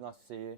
Nice to see you.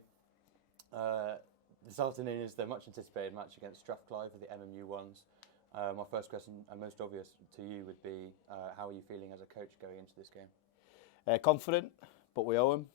This afternoon is the much anticipated match against Strathclyde for the MMU ones. My first question, and most obvious to you, would be how are you feeling as a coach going into this game? Confident, but we owe them.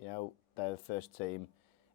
You know, they're the first team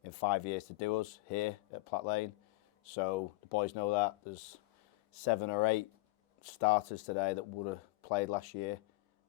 in 5 years to do us here at Platt Lane. So the boys know that. There's 7 or 8 starters today that would have played last year.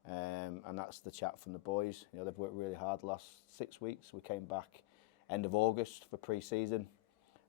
And that's the chat from the boys. You know, they've worked really hard the last 6 weeks. We came back end of August for pre-season.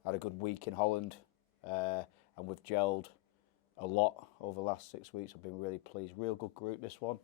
Had a good week in Holland, and we've gelled a lot over the last 6 weeks. I've been really pleased. Real good group, this one.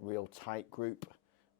Real tight group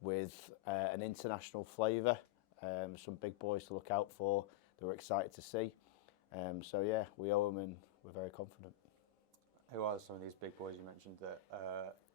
with an international flavour. Some big boys to look out for that we're excited to see. So yeah, we owe them and we're very confident. Who are some of these big boys you mentioned that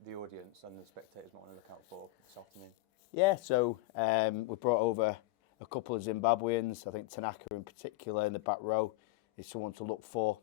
the audience and the spectators might want to look out for this afternoon? Yeah, so we brought over a couple of Zimbabweans. I think Tanaka in particular in the back row is someone to look for.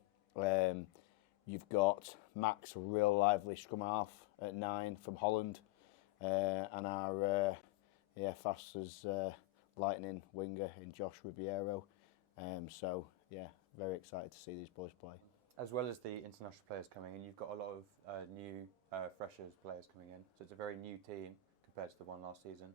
You've got Max, a real lively scrum half at 9 from Holland, and our fast as lightning winger in Josh Ribeiro. So yeah, very excited to see these boys play. As well as the international players coming in, you've got a lot of new freshers players coming in. So it's a very new team compared to the one last season.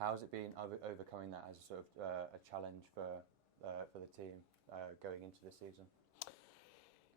How has it been overcoming that as a sort of a challenge for the team going into this season?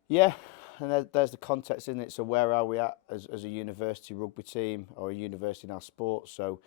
Yeah, and there's the context in it. So where are we at as a university rugby team or a university in our sport? So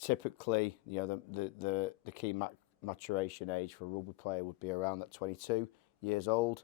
typically, you know, the key maturation age for a rugby player would be around that 22 years old.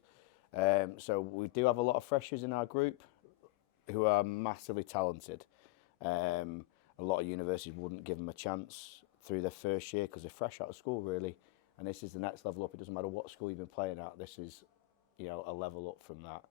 So we do have a lot of freshers in our group who are massively talented. A lot of universities wouldn't give them a chance through their first year because they're fresh out of school, really. And this is the next level up. It doesn't matter what school you've been playing at. This is, you know, a level up from that.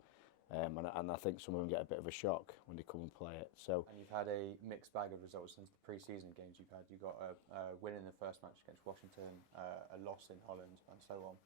And I think some of them get a bit of a shock when they come and play it. So. And you've had a mixed bag of results since the pre-season games you've had. You got a win in the first match against Washington, a loss in Holland, and so on.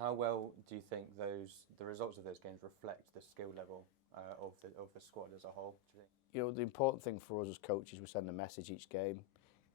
How well do you think the results of those games reflect the skill level of the squad as a whole? Do you think? You know, the important thing for us as coaches, we send a message each game.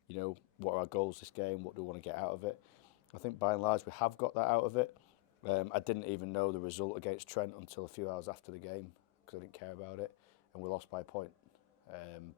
You know, what are our goals this game? What do we want to get out of it? I think by and large we have got that out of it. I didn't even know the result against Trent until a few hours after the game because I didn't care about it, and we lost by a point.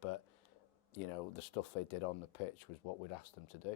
But you know, the stuff they did on the pitch was what we'd asked them to do.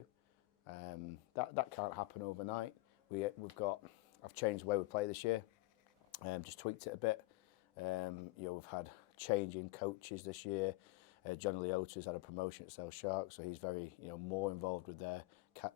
That can't happen overnight. I've changed the way we play this year. Just tweaked it a bit. You know, we've had changing coaches this year. Johnny Leota's had a promotion at South Sharks, so he's very, you know, more involved with their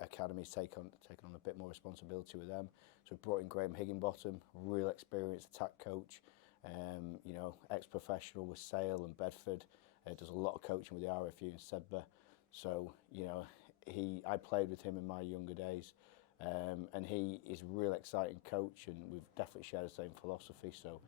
academies, taking on a bit more responsibility with them. So we've brought in Graham Higginbottom, real experienced attack coach. You know, ex-professional with Sale and Bedford. Does a lot of coaching with the RFU and Sedbergh. So you know, I played with him in my younger days. And he is a real exciting coach, and we've definitely shared the same philosophy. So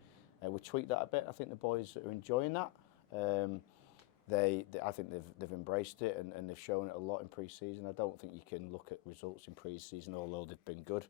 we tweaked that a bit. I think the boys are enjoying that. I think they've embraced it and they've shown it a lot in pre-season. I don't think you can look at results in pre-season, although they've been good,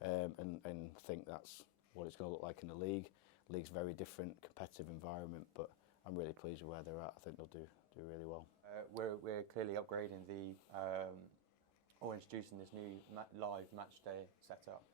and think that's what it's going to look like in the league. League's a very different, competitive environment, but I'm really pleased with where they're at. I think they'll do really well. We're clearly upgrading or introducing this new live match day setup.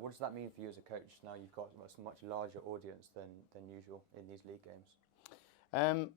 What does that mean for you as a coach? Now you've got a much larger audience than usual in these league games.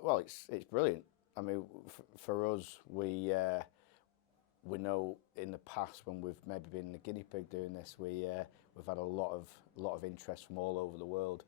Well, it's brilliant. I mean, for us, we know in the past when we've maybe been the guinea pig doing this, we've had a lot of interest from all over the world.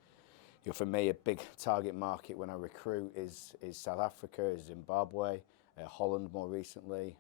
You know, for me, a big target market when I recruit is South Africa, is Zimbabwe, Holland more recently,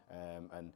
and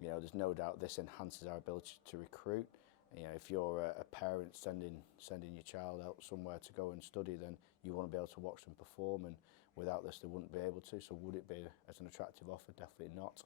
you know, there's no doubt this enhances our ability to recruit. You know, if you're a parent sending your child out somewhere to go and study, then you want to be able to watch them perform, and without this they wouldn't be able to. So would it be as an attractive offer? Definitely not.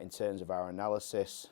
In terms of our analysis,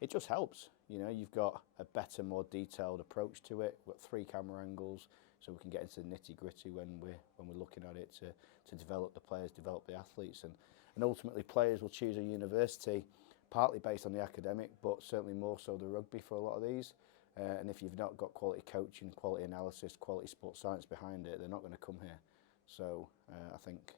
it just helps. You know, you've got a better, more detailed approach to it. We've got 3 camera angles, so we can get into the nitty-gritty when we're looking at it to develop the players, develop the athletes, and ultimately players will choose a university partly based on the academic, but certainly more so the rugby for a lot of these. And if you've not got quality coaching, quality analysis, quality sports science behind it, they're not going to come here. So I think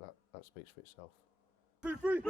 that speaks for itself. 3, 3,